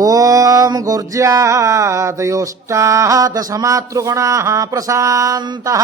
ओम गुर्ज्यादयोष्टाः दशमातृगुणाः प्रशान्तः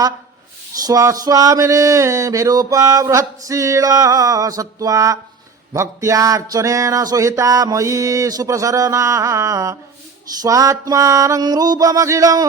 स्वस्वामिने विरूपबृहत्शीला सत्त्वा भक्त्यार्चनेन सुहिता मयि सुप्रसरना स्वात्मानं रूपमखिलं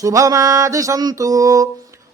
शुभमादिशन्तु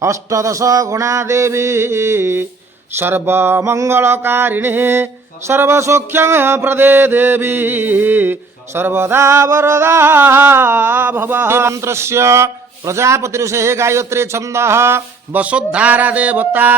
अष्टादश गुणा देवी सर्वमंगलकारिणी सर्वसौख्यं प्रदे देवी सर्वदा वरदा भव। मंत्रस्य प्रजापतिऋषेः गायत्री छन्दः वसुधारा देवता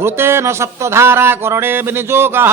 घृतेन सप्तधारा करणे विनियोगः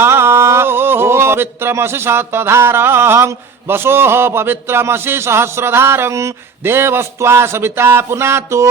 पवित्रमसि शतधारं वसोः पवित्रमसि सहस्रधारं देवस्त्वा सविता पुनातु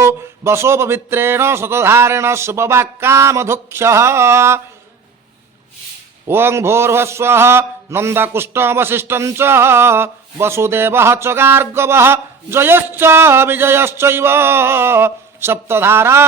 वसो पवित्रेण शतधारेण शुभवाक्कामधुक्ष्यः ओं भूर्भुवस्वः नन्दकुष्ठवसिष्ठं च वसुदेवः च गार्गवः जयश्च विजयश्चैव सप्तधारा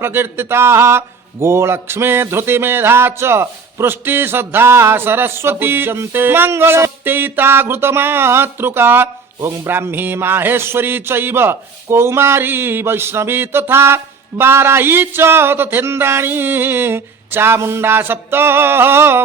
प्रकीर्तिताः गोलक्ष्मी धृतिमेधा च पृष्टि श्रद्धा सरस्वती मंगलप्तैता घृतमातृका ओं ब्राह्मी माहेश्वरी चैव कौमारी वैष्णवी तथा बाराही च तथेन्द्राणी चामुंडा सप्त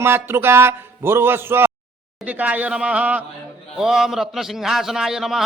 मातृका भूर्भुवस्व काय नमः ओम रत्नसिंहासनाय नमः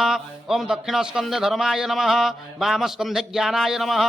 ओम दक्षिणस्कंधे धर्माय नमः वामस्कंधे ज्ञानाय नमः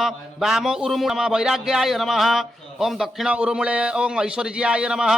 वाम उरुमु नमः वैराग्याय नमः ओम दक्षिण उरुमुले ओम ऐश्वर्याय नमः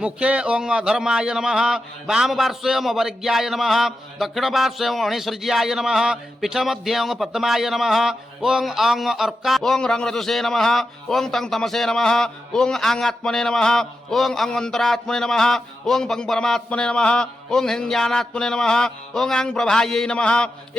मुखे ओम धर्माय नमः वाम पार्श्वे ओम वैराग्याय नमः दक्षिण पार्श्वे ओम अणैश्वर्याय नमः पीठ मध्ये ओम पद्माय नमः ओम अंग अर्का ओम रंगरजसे नमः ओम तं तमसे नमः ओम आंगात्मने नमः ओम अंगंतरात्मने नमः ओम पंग परमात्मने नमः ओम हिं ज्ञानात्मने नमः ओम आंग प्रभायै नमः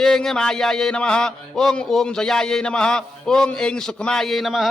एं मायायै नमः ओम ओम जयायै नमः ओम एं सुखमायै नमः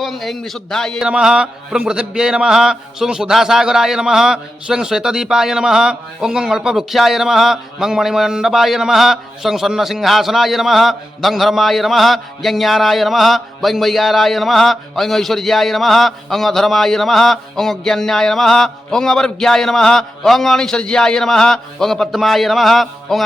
ओम एं विशुद्धायै नमः प्रुं पृथिव्यै नमः सुं सुधासागराय नमः स्वं श्वेतदीपाय नमः ओं अल्पवृक्षाय नमः मंगमणिमण्डपाय नमः स्वं स्वर्णसिंहासनाय नमः धं धर्माय नमः ज्ञानाय नमः वैं वैगाराय नमः ओं ऐश्वर्याय नमः ओं धर्माय नमः ओं ज्ञानाय नमः ओं अवर्ग्याय नमः ओं अणैश्वर्याय नमः ओं पद्माय नमः ओं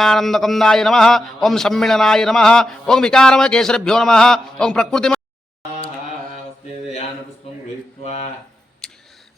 आनंदकंदाय नमः ओं सम्मिलनाय नमः ओं विकारमकेशरेभ्यो नमः ओं प्रकृति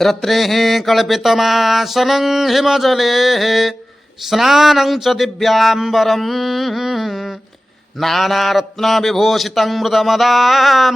रत्रेः कल्पितमासनं हिमजलेः स्नानं च दिव्याम्बरं नानारत्नविभूषितं मृदमदां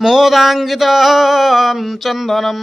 मोदाङ्गितं चन्दनं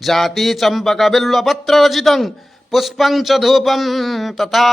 जातिचम्पकबिल्वपत्ररचितं पुष्पं च धूपं तथा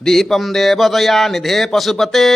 दीपं देवतया निधे पशुपते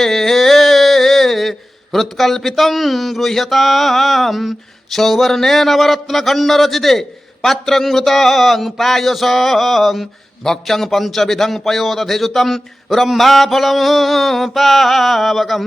हृत्कल्पितं गृह्यतां सौवर्णेन नवरत्नखण्डरचिते पात्रं घृतं पायसं भक्ष्यं पञ्चविधं पयोदधिजुतं ब्रह्माफलं पावकं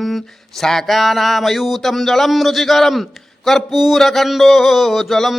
शाकानामयूतं जलं रुचिकरं कर्पूरखण्डोज्ज्वलं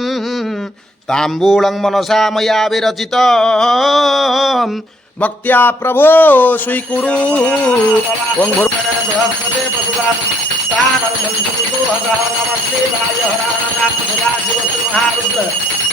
ताम्बूलं मनसा मया विरचितं भक्त्या प्रभो स्वीकुरु ओं बृहस्पते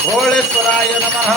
भोलेश्वराय नमः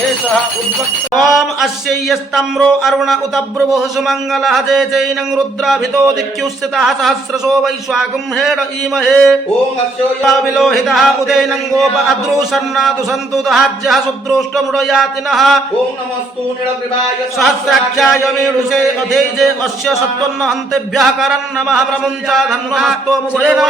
ओम अस्यैस्तम्रो अरुण उत भ्रुवः सुमंगलः जय जैनं रुद्राभितो दिक्युस्थितः सहस्रशो वैश्वागं हेड ईमहे ओम अस्योया विलोहितः उदैनं गोप अद्रुसन्नादु सन्तु दहाज्यः सुद्रोष्टमुडयातिनः ओम नमस्तु नीलग्रीवाय सहस्राक्षाय मेढुषे अधेजे अस्य सत्वन्न हन्तेभ्यः करन् नमः प्रमुञ्चा धन्वस्तो मुखेन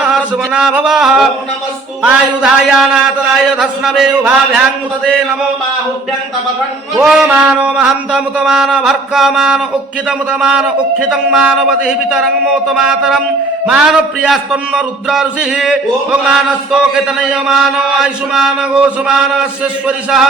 सुमना भवः ओम नमस्तु आयुधायानातराय धस्नवे उभाभ्यां मुदते नमो माहुभ्यं ओमानो महन्तमुतमान भर्कमान उक्खितमुतमान उक्खितं मानवतिः पितरं मोतमातरं मानप्रियास्तन्न रुद्र ऋषिः ओं मानस्तोकेतनय मानो आयुष्मान गोसुमान अस्यश्वरिषः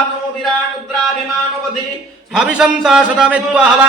हविषंसा शतमित्वहव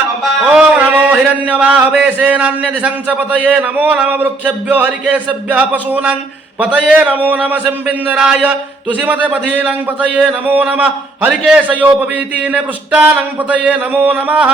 ओं नमो हिरण्यवाहवे सेनान्यदिशं च पतये नमो नमः वृक्षेभ्यो हरिकेशेभ्यः पशूनां पतये नमो नमः शम्बिन्दराय तुषिमते पथीनं पतये नमो नमः हरिकेशयोपवीतीने पृष्ठानं पतये नमो नमः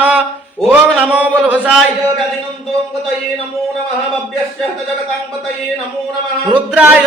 ఓం నమో బలభసాయ వ్యాధినంతోంగతయే నమో నమః భవ్యస్య జగతాంపతయే నమో నమః రుద్రాయ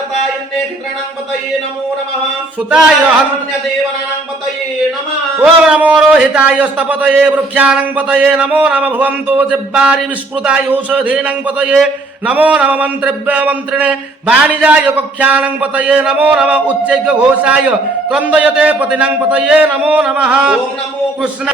తతాయన్నే చిత్రణాంపతయే నమో నమః సుతాయ దేవనాంపతయే నమః ఓం నమో రోహితాయ స్తపతయే వృక్షాణం పతయే నమో నమ భవంతో జిబ్బారి విస్మృతాయ ఔషధీనం పతయే నమో నమ మంత్రిభ్య మంత్రిణే వాణిజాయ కక్ష్యాణం పతయే నమో నమ ఉచ్చైక ఘోషాయ త్వందయతే పతినం పతయే నమో నమః ఓం నమో కృష్ణ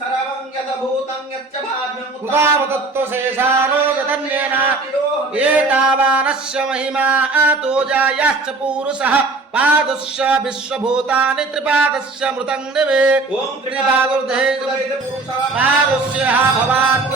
సర్వం యదభూతం యచ్చ భావ్యం ఉదామతత్వశేషానో జతన్యేన ఏతావానస్య మహిమా ఆతోజాయాశ్చ పూరుషః పాదస్య విశ్వభూతాని త్రిపాదస్య మృతం దివే ఓం త్రిపాదుర్ధే పాదస్య భవాన్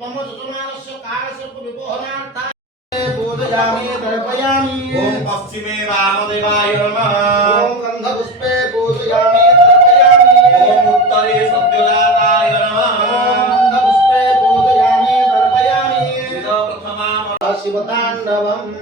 मम सुमानस्य कालसर्प विपोहनार्थाय पूजयामि तर्पयामि ओम पश्चिमे वामदेवाय नमः ओम गंधपुष्पे पूजयामि तर्पयामि ओम उत्तरे सद्योजाताय नमः ओम गंधपुष्पे पूजयामि तर्पयामि इद प्रथमाम शिवताण्डवम्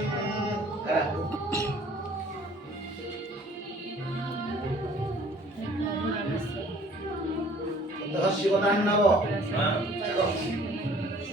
शिवताण्डव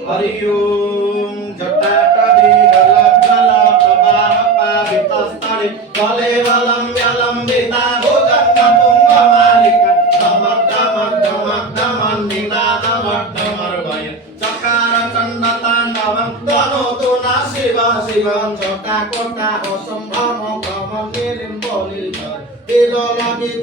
हरि ओम जटाटवीरलज्जल प्रवाह पावितस्थले कलेवलं व्यलम्बिता भुजङ्गतुङ्गमालिका समग्रमग्रमग्रमन्निनादमग्रमर्वय चकार चण्डताण्डवं तनोतु न शिव शिवं जटाकोटा असम्भ्रम भ्रमनिलिम्बोलित विलोलभि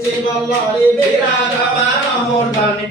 चिवल्लरि विराजमान मूर्धनि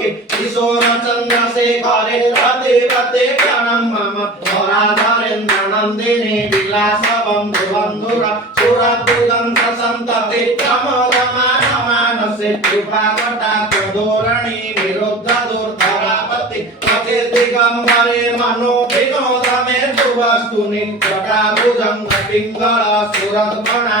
किशोर चंद्रशेखरे रतिवते प्रणम मम धराधरेन्द्र नंदिनी विलास बंधु बंधुरा सुरभुजंत संतति प्रमोदमान मानसे कृपाकटा धोरणी विरुद्ध दुर्धरापति पति दिगंबरे मनो विनोद मे दुवस्तुनि जटाभुजंग पिंगल सुरद्भणा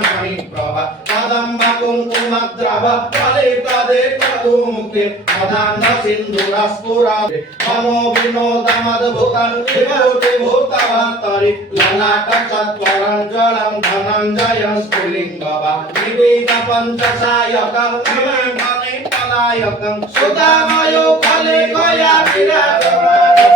मणि प्रभा कदम्ब कुंकुम द्रव कलितदे कदुमुखे अदान सिंधुरस्फुरा मनो विनोदमद्भुतं विभूति भूतवन्तरि ललाट चत्वरञ्जलं धनञ्जयं स्फुलिङ्गवा विविध पञ्चसायकं विमण्डने पलायकं सुधामयो फले गया विराजमान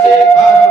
शेखर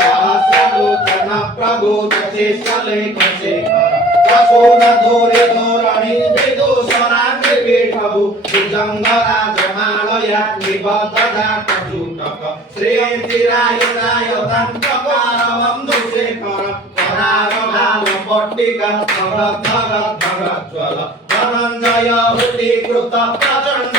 सहस्रलोचन प्रभु शेषलेख शेखर प्रसून धोरे धोरणि विदूषणाग्नि पीठभु भुजङ्गराजमालया निबद्धजाटचूटक श्रीयन्तिरायुधायुधं प्रकारवं दुःशेखर परागभालपट्टिका धरज्वल धनञ्जय हुतीकृत प्रचण्ड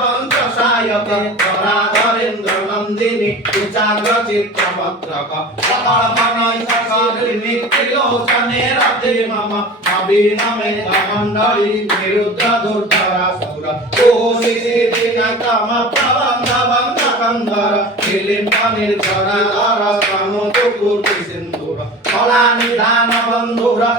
पञ्चसायक धराधरेन्द्र नन्दिनी कुचाग्रचित्रपत्रक सकलपनैकशरीरिणी त्रिलोचने रते मम नवीनमे मण्डली निरुद्ध दुर्धरासुर कोशिशिदिनतम प्रबन्ध बन्धकन्धर निलिम्ब निर्जराधर स्तनोतुपूर्ति सिन्धुर कलानिधान बन्धुर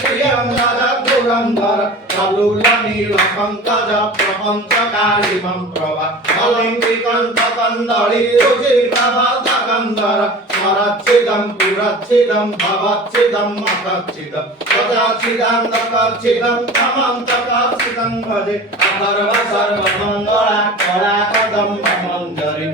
श्रियङ्गधुरन्धर कलुल नील पङ्कज प्रपञ्चकालिमं प्रभा कलिङ्गिकण्ठकन्दळी रुचिप्रबन्धकन्धर स्मरच्छिदं पुरच्छिदं भवच्छिदं मखच्छिदं सदाच्छिदान्तकच्छिदं तमन्तकच्छिदं भजे अथर्व सर्वमङ्गला कलाकदं ममञ्जरी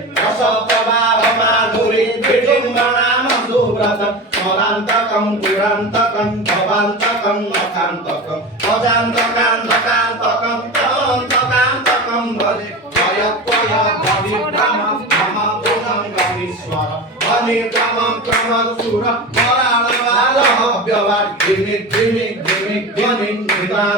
रसप्रभावमाधुरी विडुम्बना मधुव्रतं स्मरान्तकं पुरान्तकं भवान्तकं मखान्तकं अजान्तकान्तकान्तकं तमन्तकान्तकं भजे त्वयत्वय भविभ्रमं मम भुजङ्गमीश्वर अनिक्रमं क्रमसुर कराळवाल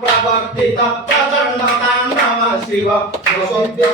प्रवर्तित प्रचंड तांडव शिव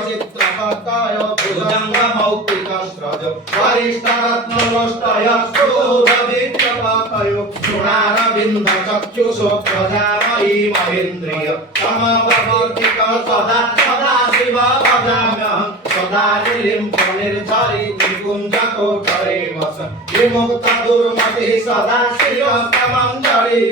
चित्रपताय भुजंग मौक्तिक स्रज वरिष्ठ रत्न लोष्टय सुरभिप्रपतयो सुनारविंद चक्षुषो प्रजामयी महेन्द्रिय समवर्तिक सदा सदा शिव भजाम्यहं सदा निलिं निर्झरि निकुंज कोटरे वस विमुक्त दुर्मति सदा शिव समंजरि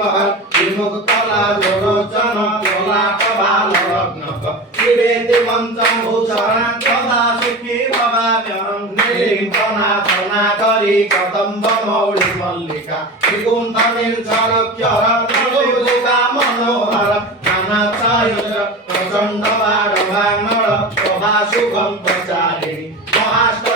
वहन् विमुक्त लालोचन लोलाट बालरत्नक शिवेति मन्त्रं भूषणं सदा सुखी भवाम्यहं नीलिङ्गनाथना करी कदम्ब मौळि मल्लिका निकुंज निर्झर क्षर नलोका मनोहर नानाचार्य प्रचंड वारभांगण प्रभा शुभं प्रचारिणी महाष्ट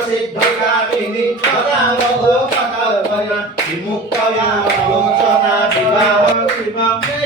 सिद्धकामिनी सदावगोपकल्पना विमुक्तया लोचना विवाह शिव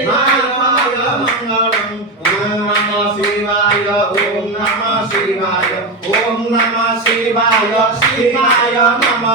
नाराय मंगलम् ॐ नमः शिवाय ॐ नमः शिवाय ॐ नमः शिवाय शिवाय नमः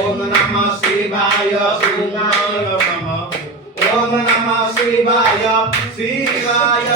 ॐ नमः शिवाय शिवाय नमः ॐ नमः शिवाय शिवाय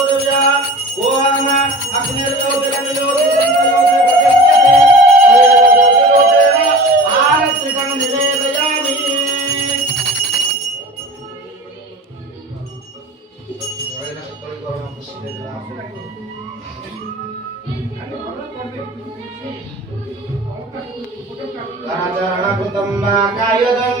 करचरणकृतं वा कायदं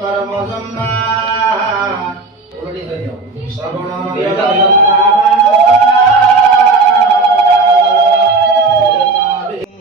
कर्मजं वा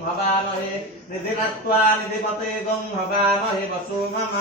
हवामहे निधिनत्वा निधिपते गं हवामहे वसो मम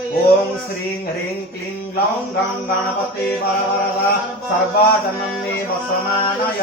ॐ श्रीं ह्रीं क्लीं ग्लौं गं गणपते वरवरदा सर्वजनं मे वसमानय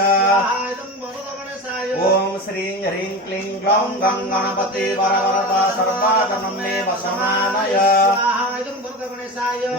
ॐ श्रीं ह्रीं क्लीं ग्लौं गं गणपते वरवरदा सर्वजनं मे वसमानय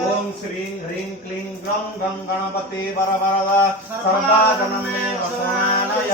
ॐ श्रीं ह्रीं क्लीं ग्लौं गं गणपते वरवरदा सर्वजनं मे वसमानय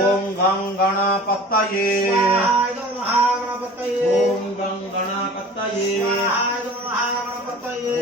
ॐ गं गणपतये ॐ गं गणपतये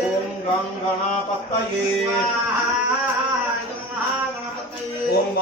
ॐ गं गणपतये ॐ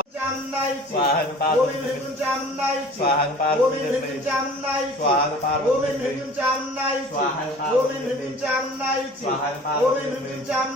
स्वाहा